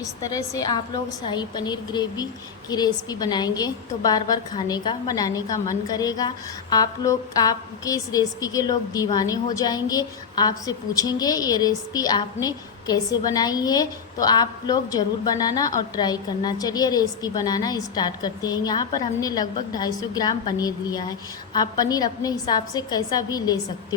इस तरह से आप लोग शाही पनीर ग्रेवी की रेसिपी बनाएंगे तो बार बार खाने का बनाने का मन करेगा। आप लोग आपके इस रेसिपी के लोग दीवाने हो जाएंगे। आपसे पूछेंगे ये रेसिपी आपने कैसे बनाई है, तो आप लोग ज़रूर बनाना और ट्राई करना। चलिए रेसिपी बनाना स्टार्ट करते हैं। यहाँ पर हमने लगभग 250 ग्राम पनीर लिया है। आप पनीर अपने हिसाब से कैसा भी ले सकते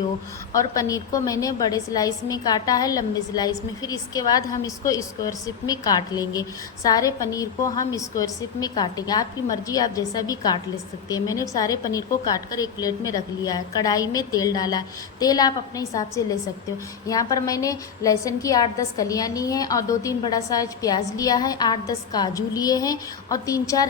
हो। और पनीर को मैंने बड़े स्लाइस में काटा है, लंबे स्लाइस में। फिर इसके बाद हम इसको स्क्वायर शेप में काट लेंगे। सारे पनीर को हम स्क्वायर शेप में काटेंगे। आपकी मर्जी, आप जैसा भी काट ले सकते हैं। मैंने सारे पनीर को काट कर एक प्लेट में रख लिया है। कढ़ाई में तेल डाला है। तेल आप अपने हिसाब से ले सकते हो। यहाँ पर मैंने लहसुन की 8-10 कलियाँ ली हैं और 2-3 बड़ा साइज प्याज लिया है, 8-10 काजू लिए हैं और 3-4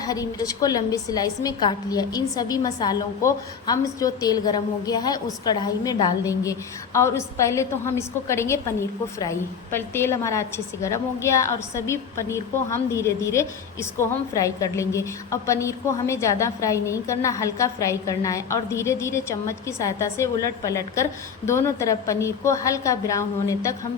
हरी मिर्च को लंबे स्लाइस में काट लिया। इन सभी मसालों को हम जो तेल गर्म हो गया है उस कढ़ाई में डाल देंगे। और उस पहले तो हम इसको करेंगे पनीर को फ्राई। पहले तेल हमारा अच्छे से गर्म हो गया और सभी पनीर को हम धीरे धीरे इसको हम फ्राई कर लेंगे। और पनीर को हमें ज़्यादा फ्राई नहीं करना, हल्का फ्राई करना है। और धीरे धीरे चम्मच की सहायता से उलट पलट कर दोनों तरफ पनीर को हल्का ब्राउन होने तक हम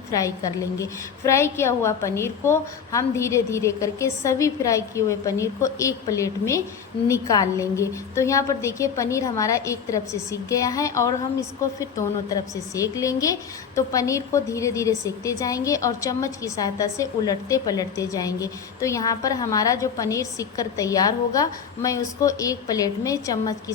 फ्राई कर लेंगे। फ्राई किया हुआ पनीर को हम धीरे धीरे करके सभी फ्राई किए हुए पनीर को एक प्लेट में निकाल लेंगे। तो यहाँ पर देखिए पनीर हमारा एक तरफ से सीख गया है और हम इसको फिर दोनों तरफ से सेक लेंगे। तो पनीर को धीरे धीरे सेकते जाएंगे और चम्मच की सहायता से उलटते पलटते जाएंगे। तो यहाँ पर हमारा जो पनीर सीख कर तैयार होगा, मैं उसको एक प्लेट में चम्मच की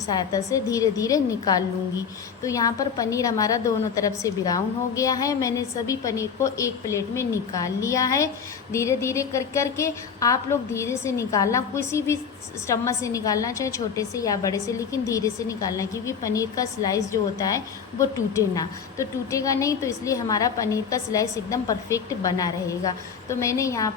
सहायता से धीरे धीरे निकाल लूँगी। तो यहाँ पर पनीर हमारा दोनों तरफ से ब्राउन हो गया है। मैंने सभी पनीर को एक प्लेट में निकाल लिया है। धीरे धीरे कर करके आप लोग धीरे से निकालना, किसी भी चम्मच से निकालना, चाहे छोटे से या बड़े से, लेकिन धीरे से निकालना, क्योंकि पनीर का स्लाइस जो होता है वो टूटे ना। तो टूटेगा नहीं, तो इसलिए हमारा पनीर का स्लाइस एकदम परफेक्ट बना रहेगा। तो मैंने यहाँ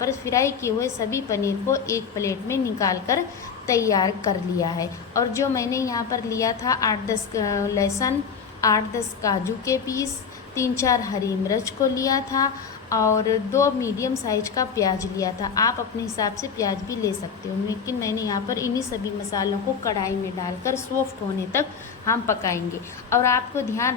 पर फ्राई किए हुए सभी पनीर को एक प्लेट में निकाल कर तैयार कर लिया है। और जो मैंने यहाँ पर लिया था 8-10 लहसुन, 8-10 काजू के पीस, 3-4 हरी मिर्च को लिया था और 2 मीडियम साइज का प्याज लिया था। आप अपने हिसाब से प्याज भी ले सकते हो, लेकिन मैंने यहाँ पर इन्हीं सभी मसालों को कढ़ाई में डालकर सॉफ्ट होने तक हम पकाएंगे। और आपको ध्यान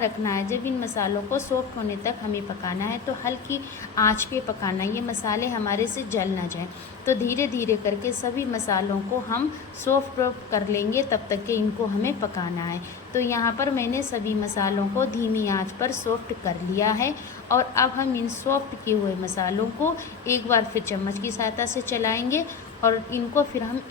रखना है, जब इन मसालों को सॉफ्ट होने तक हमें पकाना है तो हल्की आंच पे पकाना है, ये मसाले हमारे से जल ना जाएं। तो धीरे धीरे करके सभी मसालों को हम सॉफ्ट कर लेंगे, तब तक के इनको हमें पकाना है। तो यहाँ पर मैंने सभी मसालों को धीमी आंच पर सॉफ्ट कर लिया है। और अब हम इन सॉफ्ट किए हुए मसालों को एक बार फिर चम्मच की सहायता से चलाएंगे और इनको फिर हम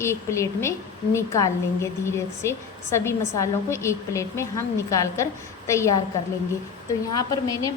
एक प्लेट में निकाल लेंगे। धीरे से सभी मसालों को एक प्लेट में हम निकाल कर तैयार कर लेंगे। तो यहाँ पर मैंने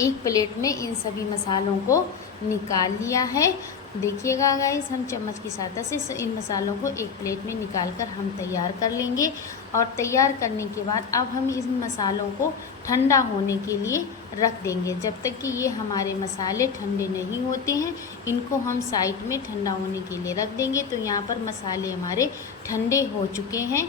एक प्लेट में इन सभी मसालों को निकाल लिया है। देखिएगा गाइस, हम चम्मच की सहायता से इन मसालों को एक प्लेट में निकाल कर हम तैयार कर लेंगे। और तैयार करने के बाद अब हम इन मसालों को ठंडा होने के लिए रख देंगे। जब तक कि ये हमारे मसाले ठंडे नहीं होते हैं, इनको हम साइड में ठंडा होने के लिए रख देंगे। तो यहाँ पर मसाले हमारे ठंडे हो चुके हैं।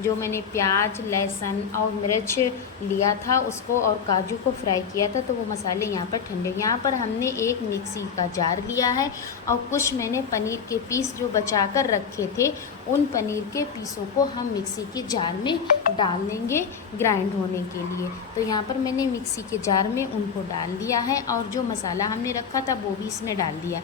जो मैंने प्याज, लहसुन और मिर्च लिया था उसको और काजू को फ्राई किया था, तो वो मसाले यहाँ पर ठंडे। यहाँ पर हमने एक मिक्सी का जार लिया है और कुछ मैंने पनीर के पीस जो बचा कर रखे थे, उन पनीर के पीसों को हम मिक्सी के जार में डाल देंगे ग्राइंड होने के लिए। तो यहाँ पर मैंने मिक्सी के जार में उनको डाल दिया है और जो मसाला हमने रखा था वो भी इसमें डाल दिया।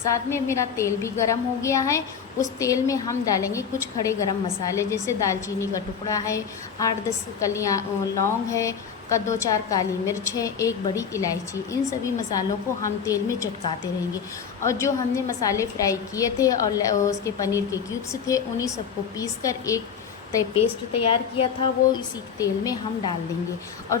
साथ में मेरा तेल भी गर्म हो गया है। उस तेल में हम डालेंगे कुछ खड़े गरम मसाले, जैसे दालचीनी का टुकड़ा है, 8-10 कलियाँ लौंग है, 2-4 काली मिर्च है, 1 बड़ी इलायची। इन सभी मसालों को हम तेल में चटकाते रहेंगे। और जो हमने मसाले फ्राई किए थे और उसके पनीर के क्यूब्स थे, उन्हीं सबको पीस कर एक पेस्ट तैयार किया था, वो इसी तेल में हम डाल देंगे। और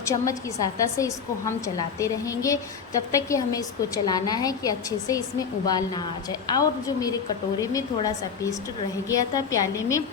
चम्मच की सहायता से इसको हम चलाते रहेंगे जब तक कि हमें इसको चलाना है कि अच्छे से इसमें उबाल ना आ जाए। और जो मेरे कटोरे में थोड़ा सा पेस्ट रह गया था प्याले में,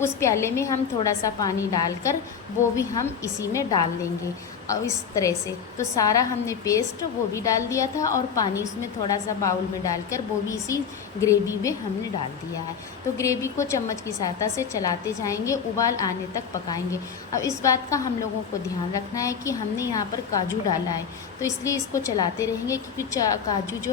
उस प्याले में हम थोड़ा सा पानी डालकर वो भी हम इसी में डाल देंगे। और इस तरह से तो सारा हमने पेस्ट वो भी डाल दिया था और पानी उसमें थोड़ा सा बाउल में डालकर वो भी इसी ग्रेवी में हमने डाल दिया है। तो ग्रेवी को चम्मच की सहायता से चलाते जाएंगे, उबाल आने तक पकाएंगे। अब इस बात का हम लोगों को ध्यान रखना है कि हमने यहाँ पर काजू डाला है, तो इसलिए इसको चलाते रहेंगे, क्योंकि काजू जो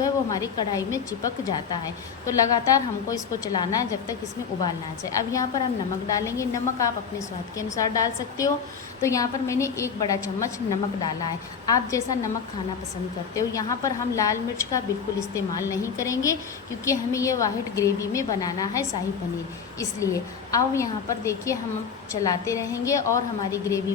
है वो हमारी कढ़ाई में चिपक जाता है। तो लगातार हमको इसको चलाना है जब तक इसमें उबाल ना आ जाए। अब यहाँ पर हम नमक डालेंगे। नमक आप अपने स्वाद के अनुसार डाल सकते हो। तो यहाँ पर मैंने 1 बड़ा चम्मच नमक डाला है। आप जैसा नमक खाना पसंद करते हो। यहाँ पर हम लाल मिर्च का बिल्कुल इस्तेमाल नहीं करेंगे क्योंकि हमें ये वाइट ग्रेवी में बनाना है शाही पनीर, इसलिए। अब यहाँ पर देखिए हम चलाते रहेंगे और हमारी ग्रेवी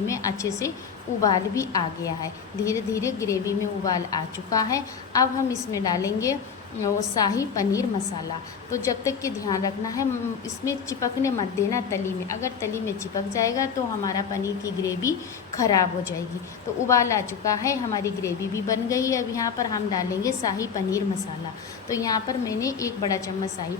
में अच्छे से उबाल भी आ गया है। धीरे धीरे ग्रेवी में उबाल आ चुका है। अब हम इसमें डालेंगे वो शाही पनीर मसाला। तो जब तक कि ध्यान रखना है इसमें चिपकने मत देना तली में। अगर तली में चिपक जाएगा तो हमारा पनीर की ग्रेवी ख़राब हो जाएगी। तो उबाल आ चुका है, हमारी ग्रेवी भी बन गई है। अब यहाँ पर हम डालेंगे शाही पनीर मसाला। तो यहाँ पर मैंने 1 बड़ा चम्मच शाही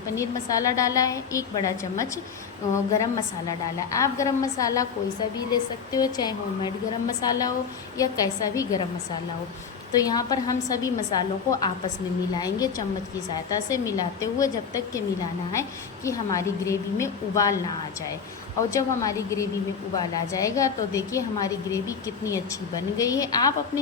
पनीर मसाला डाला है, 1 बड़ा चम्मच गरम मसाला डाला है। आप गरम मसाला कोई सा भी ले सकते हो, चाहे होममेड गरम मसाला हो या कैसा भी गरम मसाला हो। तो यहाँ पर हम सभी मसालों को आपस में मिलाएंगे चम्मच की सहायता से, मिलाते हुए जब तक कि मिलाना है कि हमारी ग्रेवी में उबाल ना आ जाए। और जब हमारी ग्रेवी में उबाल आ जाएगा तो देखिए हमारी ग्रेवी कितनी अच्छी बन गई है। आप अपने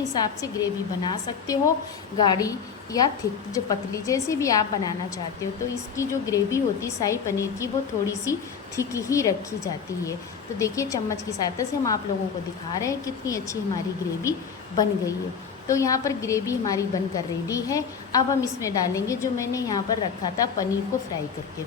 हिसाब से ग्रेवी बना सकते हो, गाढ़ी या थिक, जो पतली जैसी भी आप बनाना चाहते हो। तो इसकी जो ग्रेवी होती है शाही पनीर की वो थोड़ी सी थिक ही रखी जाती है। तो देखिए चम्मच की सहायता से हम आप लोगों को दिखा रहे हैं कितनी अच्छी हमारी ग्रेवी बन गई है। तो यहाँ पर ग्रेवी हमारी बनकर रेडी है। अब हम इसमें डालेंगे जो मैंने यहाँ पर रखा था पनीर को फ्राई करके।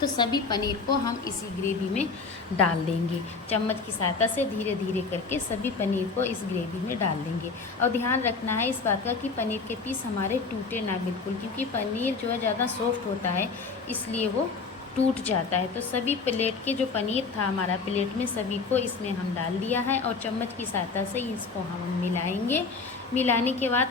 तो सभी पनीर को हम इसी ग्रेवी में डाल देंगे। चम्मच की सहायता से धीरे धीरे करके सभी पनीर को इस ग्रेवी में डाल देंगे। और ध्यान रखना है इस बात का कि पनीर के पीस हमारे टूटे ना बिल्कुल, क्योंकि पनीर जो है ज़्यादा सॉफ्ट होता है इसलिए वो टूट जाता है। तो सभी प्लेट के जो पनीर था हमारा प्लेट में सभी को इसमें हम डाल दिया है और चम्मच की सहायता से इसको हम मिलाएंगे। मिलाने के बाद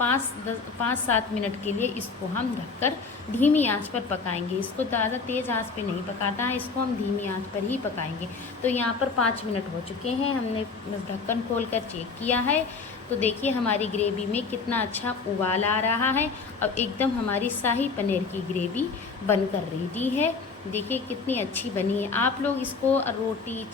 5-7 मिनट के लिए इसको हम ढककर धीमी आंच पर पकाएंगे। इसको ज़्यादा तेज़ आंच पे नहीं पकाता है, इसको हम धीमी आंच पर ही पकाएंगे। तो यहाँ पर 5 मिनट हो चुके हैं, हमने ढक्कन खोलकर चेक किया है। तो देखिए हमारी ग्रेवी में कितना अच्छा उबाल आ रहा है। अब एकदम हमारी शाही पनीर की ग्रेवी बनकर रेडी है। देखिए कितनी अच्छी बनी है। आप लोग इसको रोटी,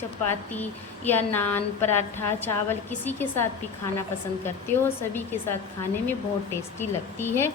चपाती या नान, पराठा, चावल किसी के साथ भी खाना पसंद करते हो, सभी के साथ खाने में बहुत टेस्टी लगती है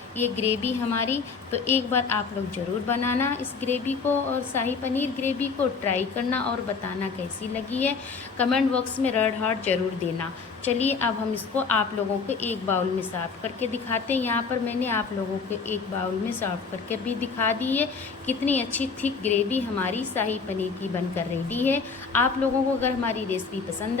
ये ग्रेवी हमारी। तो एक बार आप लोग ज़रूर बनाना इस ग्रेवी को और शाही पनीर ग्रेवी को ट्राई करना और बताना कैसी लगी है। कमेंट बॉक्स में रेड हार्ट ज़रूर देना। चलिए अब हम इसको आप लोगों को एक बाउल में सर्व करके दिखाते हैं। यहाँ पर मैंने आप लोगों को एक बाउल में सर्व करके भी दिखा दी है। कितनी अच्छी थिक ग्रेवी हमारी शाही पनीर की बनकर रेडी है। आप लोगों को अगर हमारी रेसिपी पसंद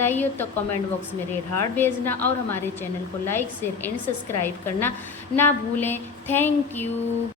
आई हो तो कमेंट बॉक्स में रेड हार्ट भेजना और हमारे चैनल को लाइक, शेयर एंड सब्सक्राइब करना ना भूलें। Thank you.